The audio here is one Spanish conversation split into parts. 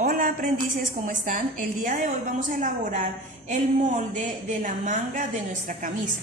Hola aprendices, ¿cómo están? El día de hoy vamos a elaborar el molde de la manga de nuestra camisa.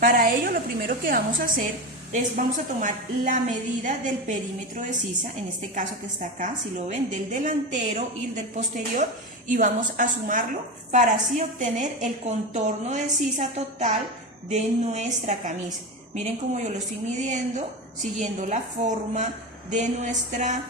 Para ello lo primero que vamos a hacer es vamos a tomar la medida del perímetro de sisa, en este caso que está acá, si lo ven, del delantero y del posterior, y vamos a sumarlo para así obtener el contorno de sisa total de nuestra camisa. Miren cómo yo lo estoy midiendo, siguiendo la forma de nuestra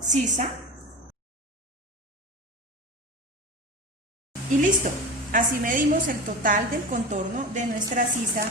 sisa. Y listo, así medimos el total del contorno de nuestra sisa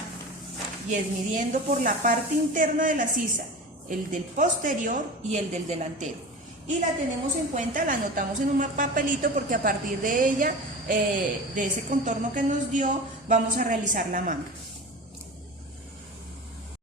y es midiendo por la parte interna de la sisa, el del posterior y el del delantero. Y la tenemos en cuenta, la anotamos en un papelito porque a partir de ella, de ese contorno que nos dio, vamos a realizar la manga.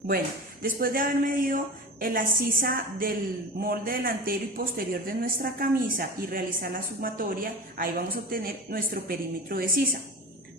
Bueno, después de haber medido la sisa del molde delantero y posterior de nuestra camisa y realizar la sumatoria, ahí vamos a obtener nuestro perímetro de sisa.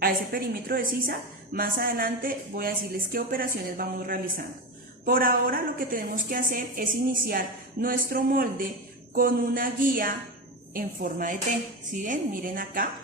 A ese perímetro de sisa, más adelante voy a decirles qué operaciones vamos realizando. Por ahora lo que tenemos que hacer es iniciar nuestro molde con una guía en forma de T. ¿Sí ven? Miren acá.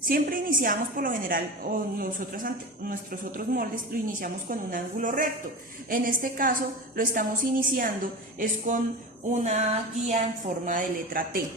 Siempre iniciamos por lo general, o nuestros otros moldes lo iniciamos con un ángulo recto. En este caso lo estamos iniciando es con una guía en forma de letra T.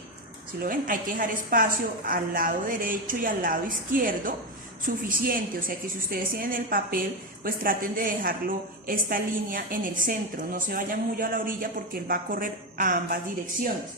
¿Sí lo ven? Hay que dejar espacio al lado derecho y al lado izquierdo suficiente, o sea que si ustedes tienen el papel, pues traten de dejarlo esta línea en el centro, no se vayan muy a la orilla porque él va a correr a ambas direcciones.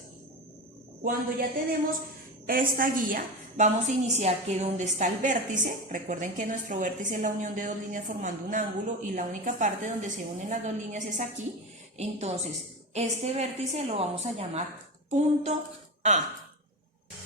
Cuando ya tenemos esta guía, vamos a iniciar que donde está el vértice, recuerden que nuestro vértice es la unión de dos líneas formando un ángulo y la única parte donde se unen las dos líneas es aquí, entonces este vértice lo vamos a llamar punto A.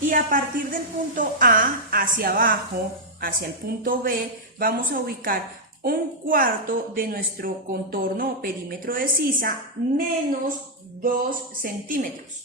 Y a partir del punto A hacia abajo, hacia el punto B, vamos a ubicar un cuarto de nuestro contorno o perímetro de sisa menos 2 centímetros.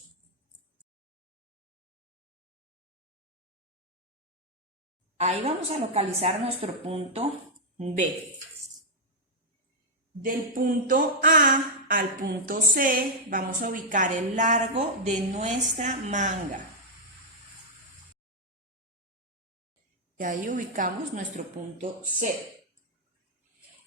Ahí vamos a localizar nuestro punto B. Del punto A al punto C vamos a ubicar el largo de nuestra manga. De ahí ubicamos nuestro punto C.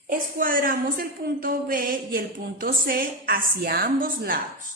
Escuadramos el punto B y el punto C hacia ambos lados.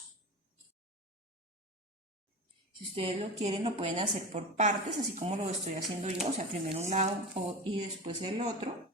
Si ustedes lo quieren, lo pueden hacer por partes, así como lo estoy haciendo yo, o sea, primero un lado y después el otro.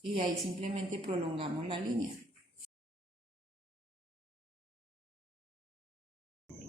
Y de ahí simplemente prolongamos la línea.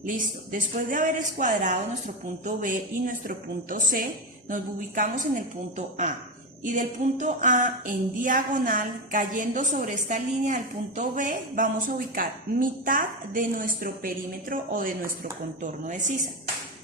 Listo, después de haber escuadrado nuestro punto B y nuestro punto C, nos ubicamos en el punto A. Y del punto A en diagonal, cayendo sobre esta línea del punto B, vamos a ubicar mitad de nuestro perímetro o de nuestro contorno de sisa.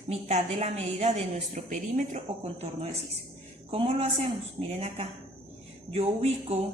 Mitad de la medida de nuestro perímetro o contorno de sisa. ¿Cómo lo hacemos? Miren acá. Yo ubico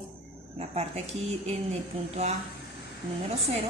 la parte aquí en el punto A número 0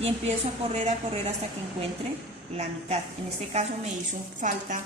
y empiezo a correr hasta que encuentre la mitad. En este caso me hizo falta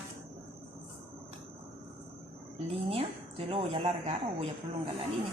línea, entonces lo voy a alargar o voy a prolongar la línea.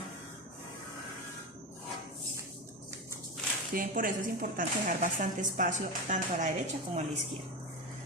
¿Sí? Por eso es importante dejar bastante espacio tanto a la derecha como a la izquierda.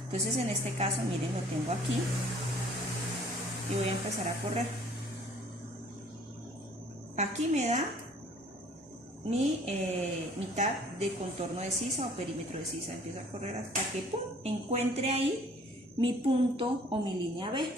Entonces en este caso, miren, lo tengo aquí y voy a empezar a correr. Aquí me da mi mitad de contorno de sisa o perímetro de sisa. Empiezo a correr hasta que ¡pum!, encuentre ahí mi punto o mi línea B.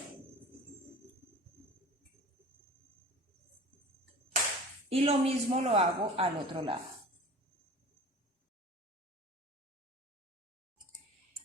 Y lo mismo lo hago al otro lado.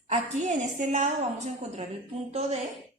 Aquí en este lado vamos a encontrar el punto D.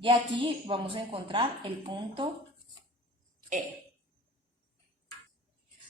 Y aquí vamos a encontrar el punto E.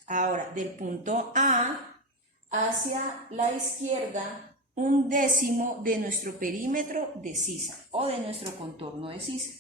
Ahora, del punto A hacia la izquierda, 1/10 de nuestro perímetro de sisa o de nuestro contorno de sisa.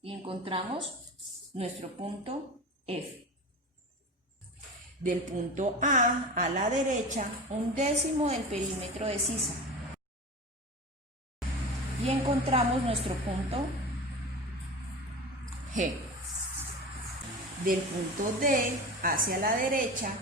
Y encontramos nuestro punto F. Del punto A a la derecha, 1/10 del perímetro de sisa. Y encontramos nuestro punto G. del punto D hacia la derecha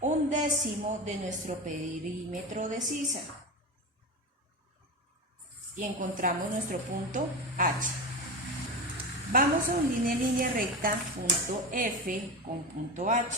1/10 de nuestro perímetro de sisa. Y encontramos nuestro punto H. Vamos a unir en línea recta punto F con punto H.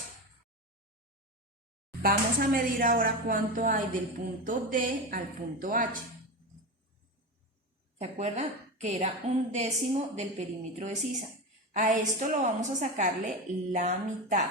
Vamos a medir ahora cuánto hay del punto D al punto H. ¿Se acuerdan? Que era 1/10 del perímetro de sisa. A esto lo vamos a sacarle la mitad.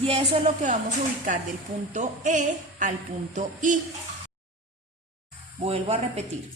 Y eso es lo que vamos a ubicar del punto E al punto I. Vuelvo a repetir.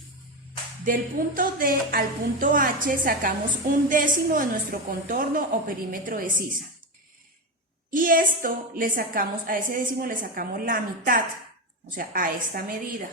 Del punto D al punto H sacamos 1/10 de nuestro contorno o perímetro de sisa. Y esto le sacamos, a ese décimo le sacamos la mitad, o sea, a esta medida.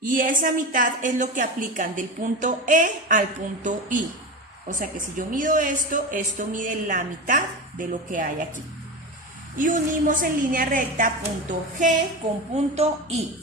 Y esa mitad es lo que aplican del punto E al punto I. O sea que si yo mido esto, esto mide la mitad de lo que hay aquí. Y unimos en línea recta punto G con punto I.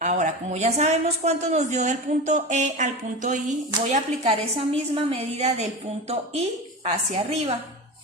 Ahora, como ya sabemos cuánto nos dio del punto E al punto I, voy a aplicar esa misma medida del punto I hacia arriba.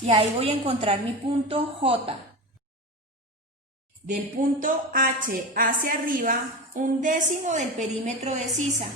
Y ahí voy a encontrar mi punto J. Del punto H hacia arriba, 1/10 del perímetro de sisa.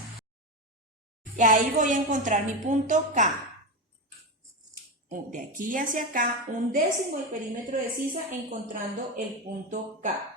Y ahí voy a encontrar mi punto K. De aquí hacia acá, 1/10 del perímetro de sisa, encontrando el punto K.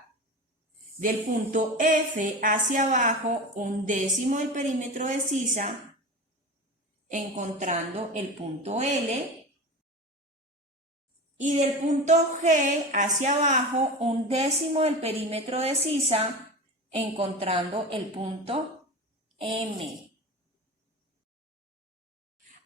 Del punto F hacia abajo, 1/10 del perímetro de sisa, encontrando el punto L. Y del punto G hacia abajo, 1/10 del perímetro de sisa, encontrando el punto M.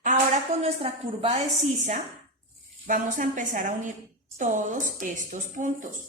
Ahora con nuestra curva de sisa, vamos a empezar a unir todos estos puntos.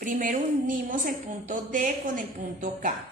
Primero unimos el punto D con el punto K.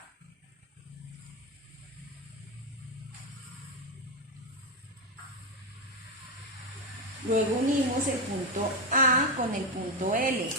Luego unimos el punto A con el punto L.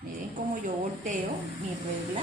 Miren cómo yo volteo mi regla.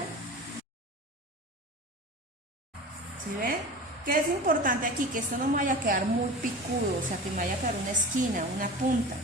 ¿Sí ven? ¿Qué es importante aquí? Que esto no me vaya a quedar muy picudo, o sea, que me vaya a quedar una esquina, una punta.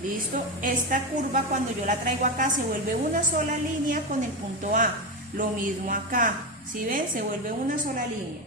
¿Listo? Esta curva cuando yo la traigo acá se vuelve una sola línea con el punto A. Lo mismo acá. ¿Sí ven? Se vuelve una sola línea.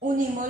Unimos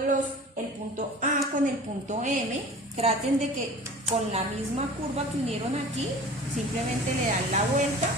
el punto A con el punto M. Traten de que con la misma curva que unieron aquí, simplemente le dan la vuelta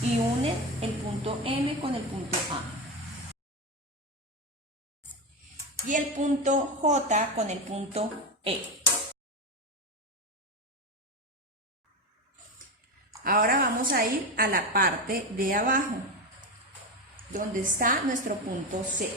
y unen el punto M con el punto A. Y el punto J con el punto E. Ahora vamos a ir a la parte de abajo, donde está nuestro punto C.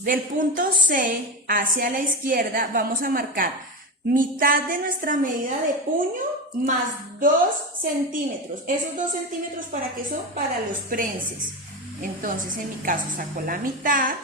Del punto C hacia la izquierda vamos a marcar mitad de nuestra medida de puño más 2 centímetros. ¿Esos 2 centímetros para qué son? Para los prenses. Entonces en mi caso saco la mitad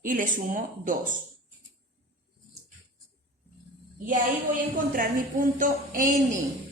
y le sumo 2. Y ahí voy a encontrar mi punto N.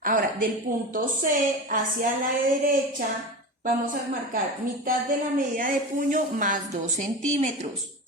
Ahora, del punto C hacia la derecha, vamos a marcar mitad de la medida de puño más 2 centímetros.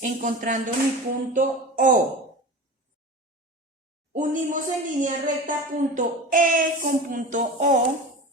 Encontrando mi punto O. Unimos en línea recta punto E con punto O.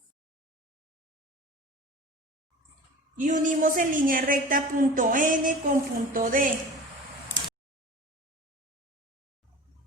Y unimos en línea recta punto N con punto D.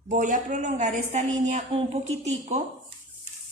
Voy a prolongar esta línea un poquitico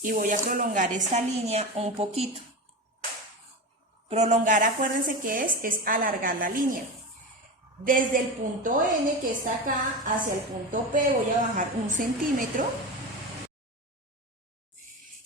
y voy a prolongar esta línea un poquito. Prolongar, acuérdense que es alargar la línea. Desde el punto N, que está acá, hacia el punto P voy a bajar 1 centímetro.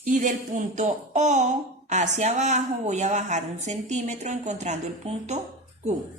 Y del punto O hacia abajo voy a bajar 1 centímetro encontrando el punto Q.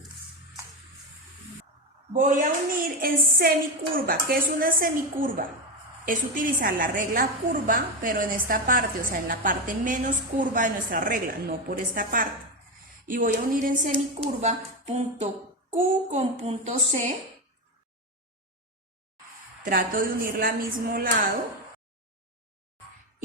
Voy a unir en semicurva. ¿Qué es una semicurva? Es utilizar la regla curva, pero en esta parte, o sea, en la parte menos curva de nuestra regla, no por esta parte. Y voy a unir en semicurva punto Q con punto C. Trato de unirla al mismo lado.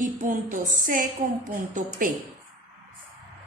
y punto C con punto P,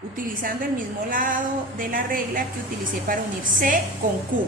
utilizando el mismo lado de la regla que utilicé para unir C con Q.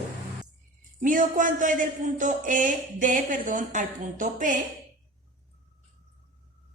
Mido cuánto es del punto D, al punto P,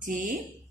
¿sí?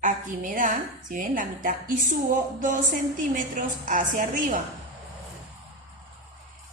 Aquí me da, ¿sí ven? La mitad, y subo 2 centímetros hacia arriba.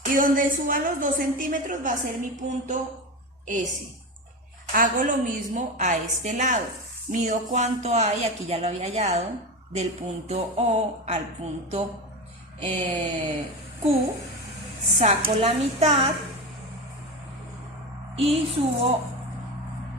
Y donde suba los 2 centímetros va a ser mi punto S. Hago lo mismo a este lado. Mido cuánto hay, aquí ya lo había hallado, del punto O al punto Q. Saco la mitad y subo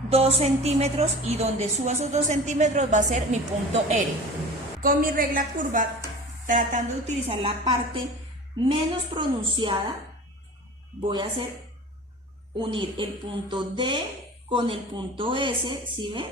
2 centímetros, y donde suba esos 2 centímetros va a ser mi punto R. Con mi regla curva, tratando de utilizar la parte menos pronunciada, voy a hacer unir el punto D con el punto S, ¿sí ven?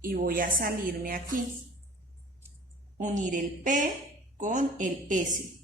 Y voy a salirme aquí, unir el P con el S.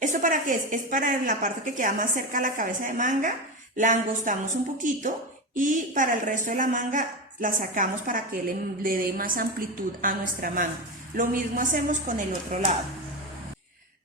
¿Esto para qué es? Es para la parte que queda más cerca a la cabeza de manga, la angostamos un poquito, y para el resto de la manga la sacamos para que le dé más amplitud a nuestra manga. Lo mismo hacemos con el otro lado.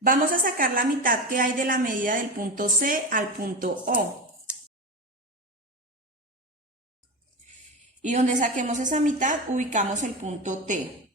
Vamos a sacar la mitad que hay de la medida del punto C al punto O. Y donde saquemos esa mitad, ubicamos el punto T.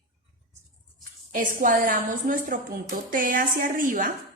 Escuadramos nuestro punto T hacia arriba.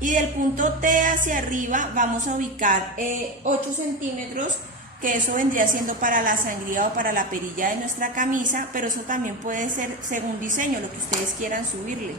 Y del punto T hacia arriba vamos a ubicar 8 centímetros, que eso vendría siendo para la sangría o para la perilla de nuestra camisa, pero eso también puede ser según diseño, lo que ustedes quieran subirle.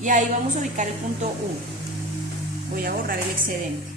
Y ahí vamos a ubicar el punto U. Voy a borrar el excedente.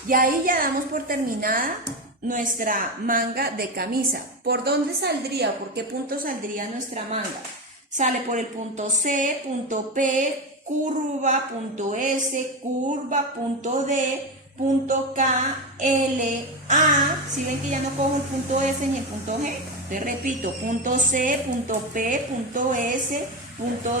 Y ahí ya damos por terminada nuestra manga de camisa. ¿Por dónde saldría? ¿Por qué punto saldría nuestra manga? Sale por el punto C, punto P, curva, punto S, curva, punto D, punto K, L, A. ¿Sí ven que ya no cojo el punto S ni el punto G? Les repito, punto C, punto P, punto S, punto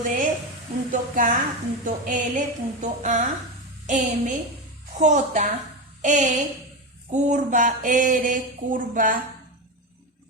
D, punto K, punto L, punto A, M, J, E, curva, R, curva,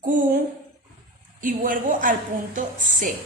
Q, y vuelvo al punto C.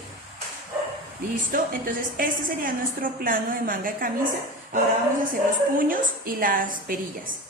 ¿Listo? Entonces este sería nuestro plano de manga de camisa. Ahora vamos a hacer los puños y las perillas.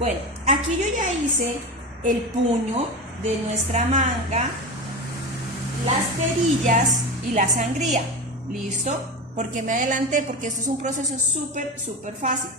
Bueno, aquí yo ya hice el puño de nuestra manga, las perillas y la sangría. ¿Listo? ¿Por qué me adelanté? Porque esto es un proceso súper fácil.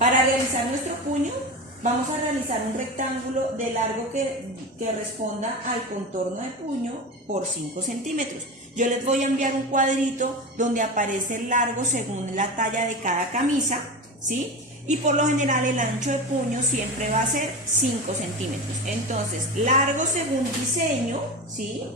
Para realizar nuestro puño, vamos a realizar un rectángulo de largo que responda al contorno de puño por 5 centímetros. Yo les voy a enviar un cuadrito donde aparece el largo según la talla de cada camisa, ¿sí? Y por lo general el ancho de puño siempre va a ser 5 centímetros. Entonces, largo según diseño, ¿sí?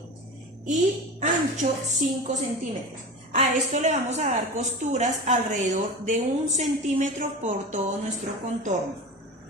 Y ancho 5 centímetros. A esto le vamos a dar costuras alrededor de 1 centímetro por todo nuestro contorno,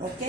¿ok?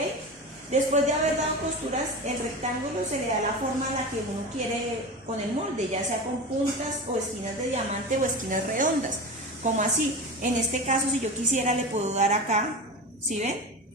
Después de haber dado costuras, el rectángulo se le da la forma a la que uno quiere con el molde, ya sea con puntas o esquinas de diamante o esquinas redondas, como así. En este caso, si yo quisiera, le puedo dar acá, ¿sí ven?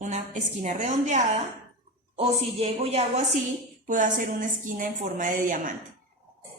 Una esquina redondeada, o si llego y hago así, puedo hacer una esquina en forma de diamante.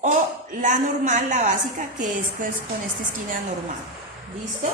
O la normal, la básica, que es pues con esta esquina normal. ¿Listo?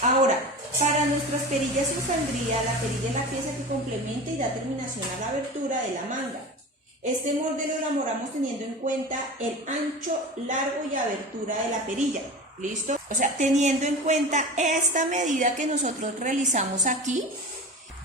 Ahora, para nuestras perillas en sangría, la perilla es la pieza que complementa y da terminación a la abertura de la manga. Este molde lo elaboramos teniendo en cuenta el ancho, largo y abertura de la perilla. ¿Listo? O sea, teniendo en cuenta esta medida que nosotros realizamos aquí,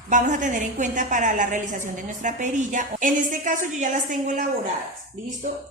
vamos a tener en cuenta para la realización de nuestra perilla. En este caso yo ya las tengo elaboradas. ¿Listo?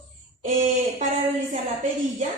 Para realizar la perilla,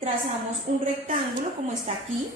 trazamos un rectángulo como está aquí,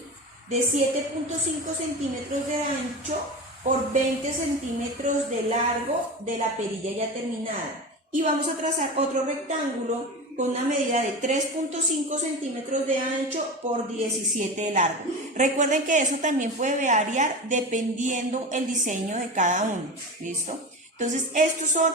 de 7.5 centímetros de ancho por 20 centímetros de largo de la perilla ya terminada. Y vamos a trazar otro rectángulo con una medida de 3.5 centímetros de ancho por 17 de largo. Recuerden que eso también puede variar dependiendo el diseño de cada uno. ¿Listo? Entonces, estos son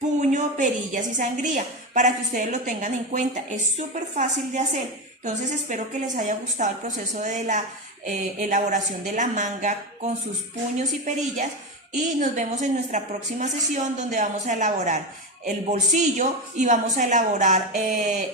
puño, perillas y sangría, para que ustedes lo tengan en cuenta. Es súper fácil de hacer. Entonces espero que les haya gustado el proceso de la elaboración de la manga con sus puños y perillas, y nos vemos en nuestra próxima sesión, donde vamos a elaborar el bolsillo y vamos a elaborar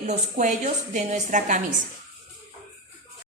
los cuellos de nuestra camisa.